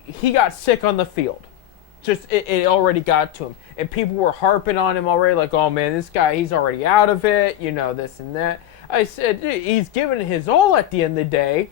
he got sick on the field. Just it already got to him. And people were harping on him already, like, oh, man, this guy, he's already out of it, you know, this and that. I said, he's giving his all at the end of the day.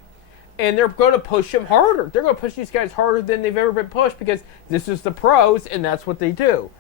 And they're going to push him harder. They're going to push these guys harder than they've ever been pushed because this is the pros, and that's what they do.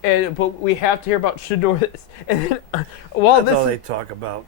But we have to hear about Shedeur. And then, That's all they talk about.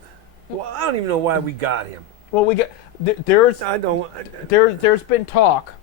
Well, I don't even know why we got him. Well, we got there's there's been talk.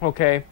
Okay,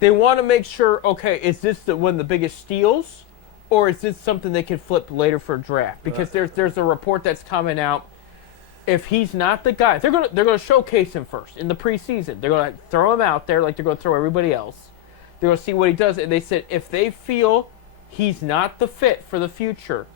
they want to make sure. Okay, is this one of the biggest steals, or is this something they can flip later for a draft? Because there's a report that's coming out. If he's not the guy, they're gonna showcase him first in the preseason. They're gonna throw him out there like they're gonna throw everybody else. They're gonna see what he does, and they said if they feel he's not the fit for the future,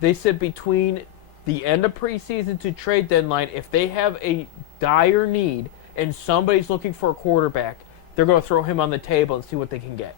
they said between the end of preseason to trade deadline, if they have a dire need and somebody's looking for a quarterback, they're gonna throw him on the table and see what they can get.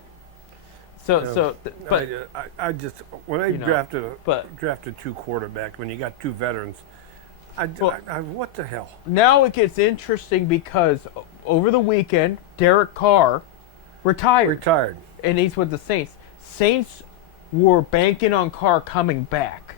But I just when I You know, drafted 2 quarterbacks when you got 2 veterans, what the hell? now it gets interesting because over the weekend, Derek Carr retired. And he's with the Saints. Saints were banking on Carr coming back.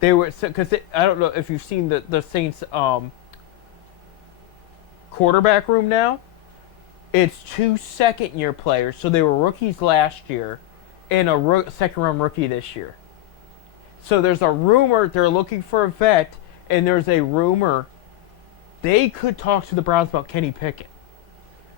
They were because I don't know if you've seen the Saints quarterback room now. It's 2 second-year players, so they were rookies last year, and a second-round rookie this year. So there's a rumor they're looking for a vet, and there's a rumor they could talk to the Browns about Kenny Pickett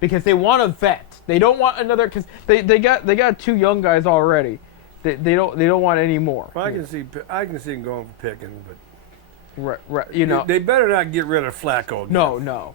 because they want a vet. They don't want another because they got 2 young guys already. They don't want any more. Well, I can see him going for Pickens, but right, you know they better not get rid of Flacco again. No.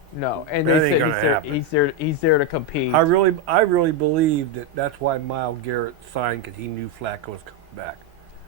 And That they ain't said gonna happen. he's there to compete. I really believe that's why Myles Garrett signed, because he knew Flacco was coming back.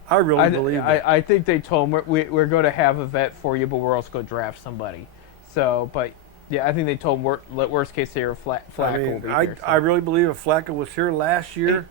I really believe that. I think they told him we're going to have a vet for you, but we're also going to draft somebody. So, but yeah, I think they told him worst case scenario Flacco will be here. I really believe if Flacco was here last year,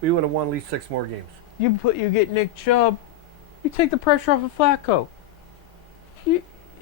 we would have won at least 6 more games. You get Nick Chubb, you take the pressure off of Flacco.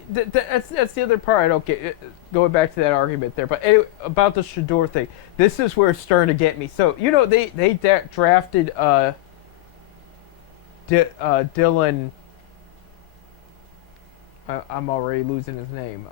That's the other part I don't get. Going back to that argument there, but anyway, about the Shedeur thing, this is where it's starting to get me. So they drafted Dylan. I'm already losing his name.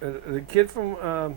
The kid from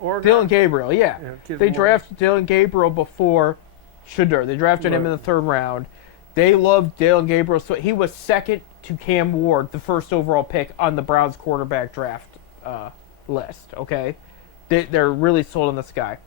Oregon. Dylan Gabriel, yeah. They drafted Dylan Gabriel before Shedeur. They drafted him in the 3rd round. They loved Dylan Gabriel, so he was second to Cam Ward, the first overall pick on the Browns quarterback draft list. Okay, they're really sold on this guy.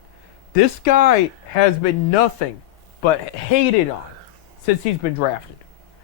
This guy has been nothing but hated on since he's been drafted.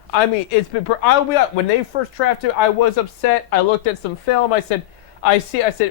I mean, it's been. I'll be honest, when they first drafted, I was upset. I looked at some film. I said,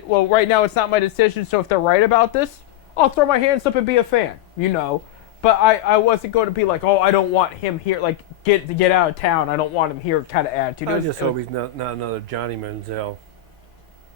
well, right now it's not my decision. So if they're right about this, I'll throw my hands up and be a fan. But I wasn't going to be like, oh, I don't want him here. Like, get out of town. I don't want him here kind of attitude. I just hope he's not another Johnny Manziel.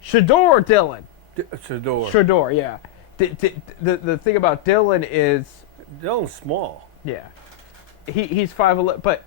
Shedeur or Dylan? Shedeur. Shedeur, yeah. The thing about Dylan is... Dylan's small. Yeah. He's 5'11", but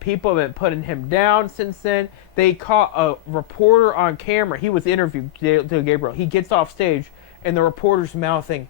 people have been putting him down since then. They caught a reporter on camera. He was interviewed, Dylan Gabriel. He gets off stage, and the reporter's mouthing,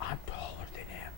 I'm taller than him.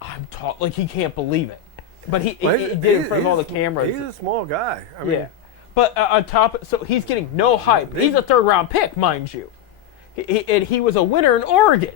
I'm tall. Like, he can't believe it. But he did in front of all the cameras. He's a small guy. I mean, yeah. But on top, so he's getting no hype. He's a 3rd round pick, mind you. And he was a winner in Oregon.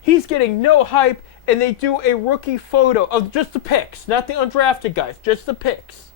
He's getting no hype, and they do a rookie photo of just the picks, not the undrafted guys, just the picks.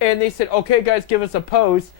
And they said, okay, guys, give us a pose.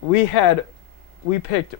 We picked,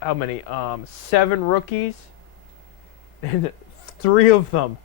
how many? 7 rookies, and 3 of them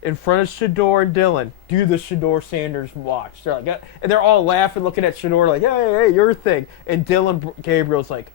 in front of Shedeur and Dylan do the Shedeur Sanders watch. They're like, and they're all laughing, looking at Shedeur like, hey, your thing. And Dylan Gabriel's like,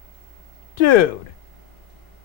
dude,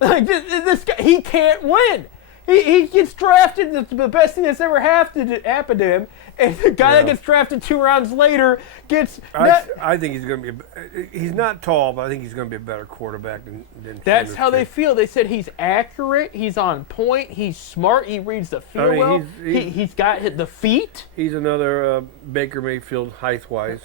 like this guy, he can't win. He gets drafted. The best thing that's ever happened to him. And the guy that gets drafted 2 rounds later gets. I think he's going to be. He's not tall, but I think he's going to be a better quarterback than. That's how they feel. They said he's accurate. He's on point. He's smart. He reads the field well. He's got the feet. He's another Baker Mayfield height-wise.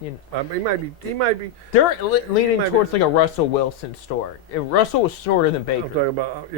He might be. They're leaning towards like a Russell Wilson story. Russell was shorter than Baker.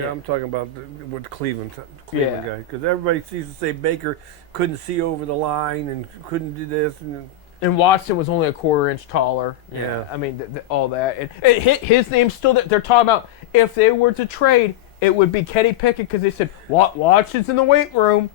I'm talking about with Cleveland guy, because everybody seems to say Baker couldn't see over the line and couldn't do this, and Watson was only a 1/4 inch taller. I mean all that, and his name's still there. They're talking about if they were to trade, it would be Kenny Pickett, because they said Watson's in the weight room,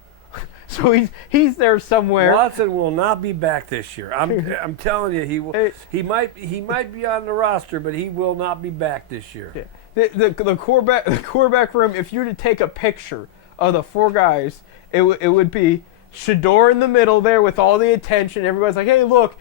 so he's there somewhere. Watson will not be back this year. I'm telling you, he will. He might be on the roster, but he will not be back this year. Yeah. The quarterback room, if you were to take a picture of the 4 guys, it would be Shedeur in the middle there with all the attention. Everybody's like, hey, look.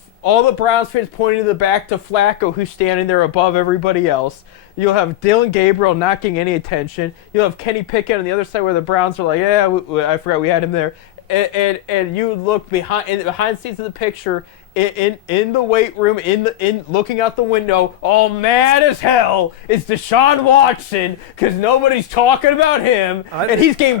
All the Browns fans pointing to the back to Flacco, who's standing there above everybody else. You'll have Dylan Gabriel not getting any attention. You'll have Kenny Pickett on the other side where the Browns are like, yeah, I forgot we had him there. And you look behind the scenes of the picture, in the weight room, in looking out the window, all mad as hell, is Deshaun Watson because nobody's talking about him, and he's getting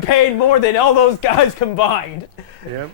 paid more than all those guys combined. Yeah.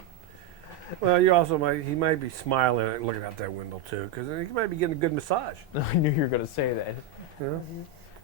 Well, he might be smiling and looking out that window too, because he might be getting a good massage. I knew you were going to say that. Yeah.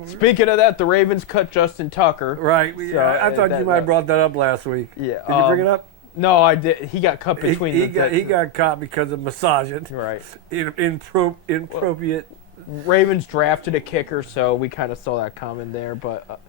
Speaking of that, the Ravens cut Justin Tucker. Right. So, I thought you might have brought that up last week. Yeah. Did you bring it up? No, I did. He got cut between he got caught because of massaging. Right. Inappropriate. Ravens drafted a kicker, so we kind of saw that coming there. But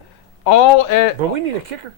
But we need a kicker.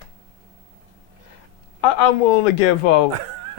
I'm willing to give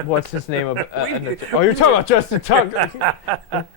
what's his name? You're talking about Justin Tucker.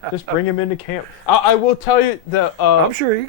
Just bring him into camp. I will tell you I'm sure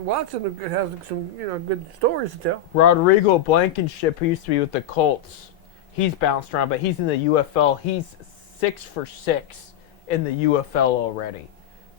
Watson has some good stories to tell. Rodrigo Blankenship, who used to be with the Colts, he's bounced around, but he's in the UFL. He's 6 for 6 in the UFL already.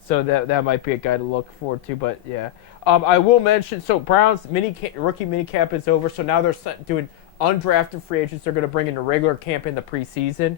So that might be a guy to look forward to. But yeah, I will mention. So Browns rookie minicamp is over. So now they're doing undrafted free agents. They're going to bring into regular camp in the preseason.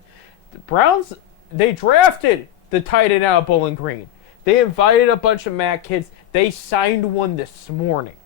The Browns, they drafted the tight end out of Bowling Green. They invited a bunch of MAC kids. They signed one this morning.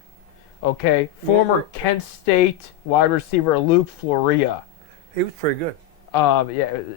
Okay, former Kent State wide receiver Luke Floria. He was pretty good.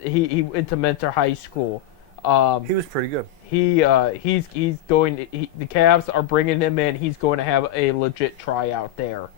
He went to Mentor High School. He was pretty good. He's going. The Cavs are bringing him in. He's going to have a legit tryout there.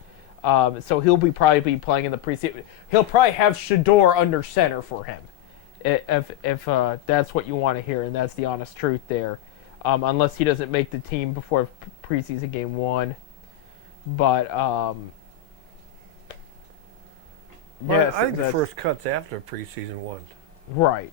So he'll probably be playing in the preseason. He'll probably have Shador under center for him, if that's what you want to hear, and that's the honest truth there. Unless he doesn't make the team before preseason game 1, but I think the first cut's after preseason 1. Right.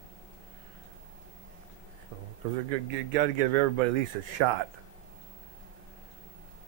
Because you got to give everybody at least a shot.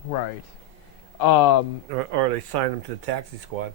Right. Or they sign them to the taxi squad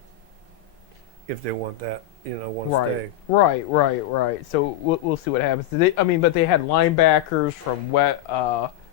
if they want that, want to stay. Right. So we'll see what happens. But they had linebackers from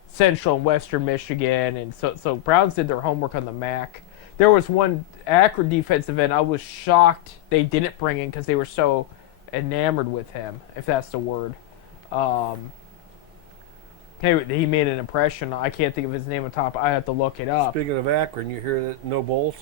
Central and Western Michigan, and so Browns did their homework on the MAC. There was one Akron defensive end I was shocked they didn't bring in because they were so enamored with him, if that's the word. He made an impression. I can't think of his name on top. I have to look it up. Speaking of Akron, you hear that no bowls?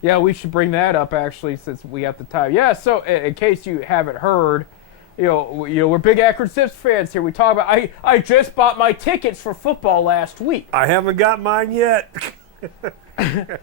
Yeah, we should bring that up actually since we have the time. Yeah, so in case you haven't heard, we're big Akron Zips fans here. We talk about I just bought my tickets for football last week. I haven't got mine yet.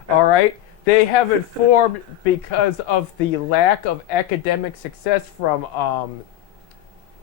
All right. They haven't formed because of the lack of academic success from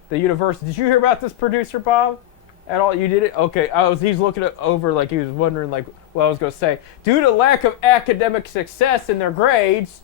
the university. Did you hear about this, producer Bob? At all? You did it? Okay. He's looking it over like he was wondering like what I was going to say. Due to lack of academic success in their grades,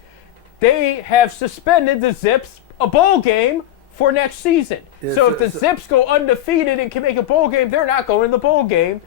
they have suspended the Zips a bowl game for next season. Yeah, so if the Zips go undefeated and can make a bowl game, they're not going to the bowl game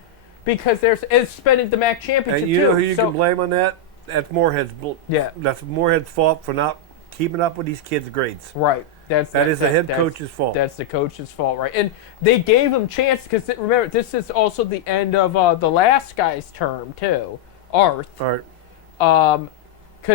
because they're suspended the MAC championship and you know who you can blame on that? That's Moorhead's. Yeah. That's Moorhead's fault for not keeping up with these kids' grades. Right. That is the head coach's fault. That's the coach's fault, right? And they gave him chance because remember this is also the end of the last guy's term too, Arth. Because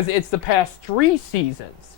it's the past 3 seasons,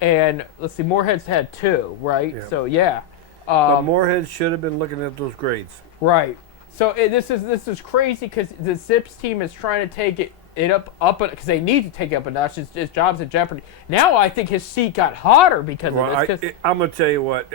and let's see, Moorhead's had 2, right? Yeah. So yeah. But Moorhead should have been looking at those grades. Right. So this is crazy because the Zips team is trying to take it up because they need to take it up a notch. His job's in jeopardy. Now I think his seat got hotter because of this. I'm gonna tell you what.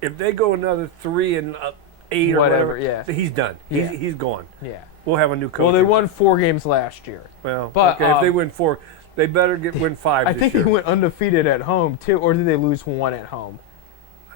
If they go another 3 and 8 or whatever, yeah, he's done. He's gone. Yeah. We'll have a new coach. Well, they won 4 games last year. Well, but okay, if they win 4, they better win 5. I think they went undefeated at home too, or did they lose 1 at home?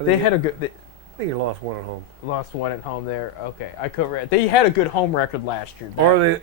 They had a good. I think they lost 1 at home. Lost 1 at home there. Okay, I could. They had a good home record last year.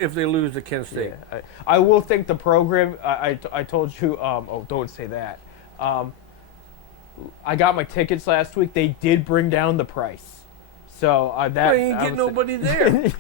If they lose to Kent State. Yeah, I will think the program. I told you. Don't say that. I got my tickets last week. They did bring down the price. So that. You ain't getting nobody there.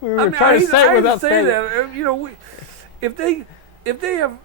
We were trying to say without saying that. If they have,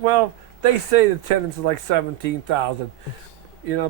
well, they say the attendance is like 17,000.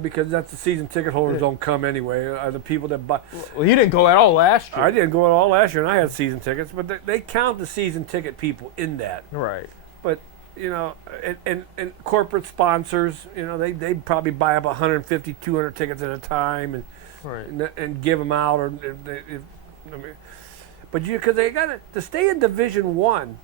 Because that's the season ticket holders don't come anyway. Are the people that buy? Well, you didn't go at all last year. I didn't go at all last year, and I had season tickets. But they count the season ticket people in that. Right. But you know, and corporate sponsors, you know, they probably buy up 150, 200 tickets at a time Right. and give them out, or I mean, but because they got to stay in Division One,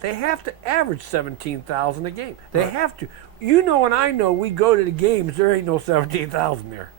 they have to average 17,000 a game. They Right. have to. You know, and I know. We go to the games. There ain't no 17,000 there.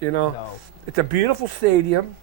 You know, No. it's a beautiful stadium.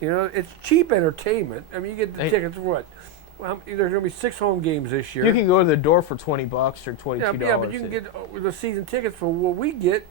You know, it's cheap entertainment. I mean, you get the Hey. tickets for what? Well, there's going to be 6 home games this year. You can go to the door for $20 or $22. yeah, but you can get the season tickets for what we get.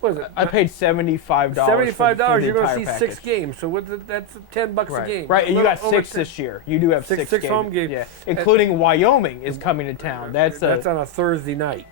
What is it? I paid $75. $75. You're going to see entire 6 package. games. So that's $10 a Right. game. Right, and you got Over 6 10. this year. You do have Six six home games. Yeah, including Wyoming is coming to town. That's on a Thursday night.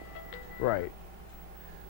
right.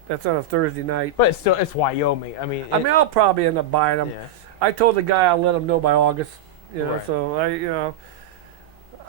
That's on a Thursday night. But it's Wyoming. I mean, I'll probably end up buying them. yeah. I told the guy I'll let him know by August. You know, Right. so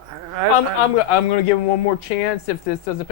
I'm going to give them one more chance if this doesn't.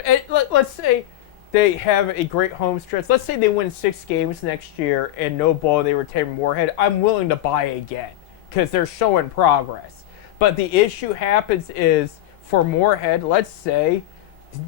Let's say they have a great home stretch. Let's say they win 6 games next year and no ball, they retain Moorhead. I'm willing to buy again because they're showing progress. But the issue happens is for Moorhead, let's say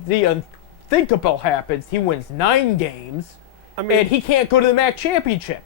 the unthinkable happens. He wins 9 games and he can't go to the MAC championship.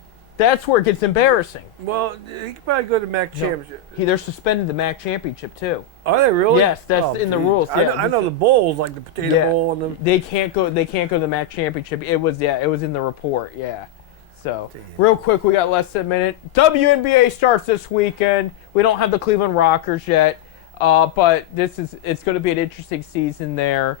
That's where it gets embarrassing. well, he could probably go to MAC championship. They're suspended the MAC championship too. Are they really? Yes, that's in the geez. rules. Yeah, I know the bowls, like the Potato Bowl and the. They can't go. They can't go to the MAC championship. It was in the report. Yeah. So Damn. real quick, we got less than a minute. WNBA starts this weekend. We don't have the Cleveland Rockers yet, but it's going to be an interesting season there.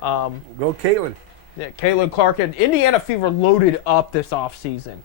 Go Caitlin. Yeah, Caitlin Clark and Indiana Fever loaded up this offseason.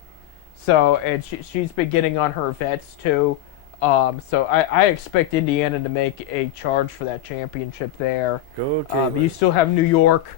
So, and she's been getting on her vets too. So I expect Indiana to make a charge for that championship there. Go Caitlin. You still have New York,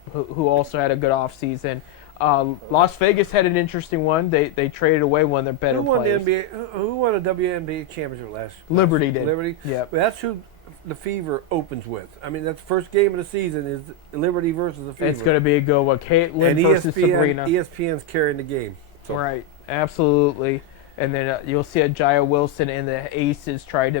who also had a good offseason. Las Vegas had an interesting one. They traded away one of their better who won players. the NBA? Who won a WNBA championship last? Liberty did. Liberty. Yep. Well, that's who the Fever opens with. I mean, that's the first game of the season is Liberty versus the Fever. It's going to be a good one. Caitlin and versus Sabrina. ESPN's carrying the game. So. Right, absolutely. And then you'll see a Jaya Wilson and the Aces try to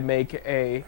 make a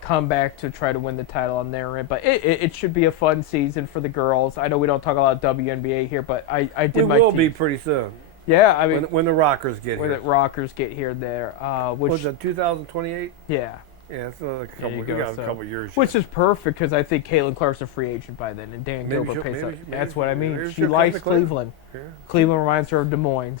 comeback to try to win the title on their end. But it should be a fun season for the girls. I know we don't talk a lot of WNBA here, but I did my We will team. be pretty soon. Yeah, I mean, when the Rockers get when here. the Rockers get here there. What was it 2028? Yeah. Yeah, it's a couple. you We go, got so- a couple years. Which is perfect because I think Caitlin Clark's a free agent by then, and Dan Maybe Gilbert she'll- pays maybe up. she- That's maybe what I she- mean. maybe She she'll come likes to Cleveland. Cleveland. Yeah. Cleveland reminds her of Des Moines,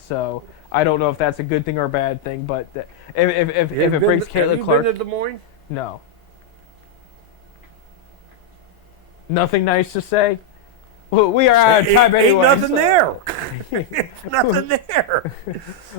so I don't know if that's a good thing or a bad thing. But if it brings have Caitlin you Clark, been to Des Moines? no. Nothing nice to say. Well, we are out of time anyway. Ain't nothing so- there. It's nothing there.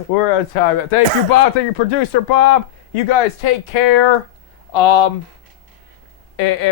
We're out of time. Thank you, Bob. Thank you, producer Bob. You guys take care. And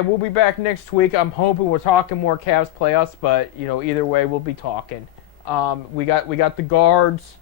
we'll be back next week. I'm hoping we're talking more Cavs playoffs, but either way, we'll be talking. We got the guards.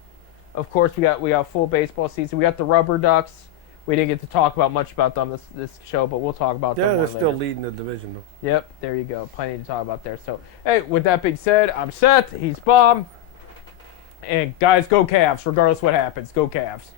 Of course, we got full baseball season. We got the Rubber Ducks. We didn't get to talk much about them this show, but we'll talk about them Yeah, more they're still later. leading the division though. Yep, there you go. Plenty to talk about there. So, hey, with that being said, I'm Seth. He's Bob. And guys, go Cavs. Regardless what happens, go Cavs.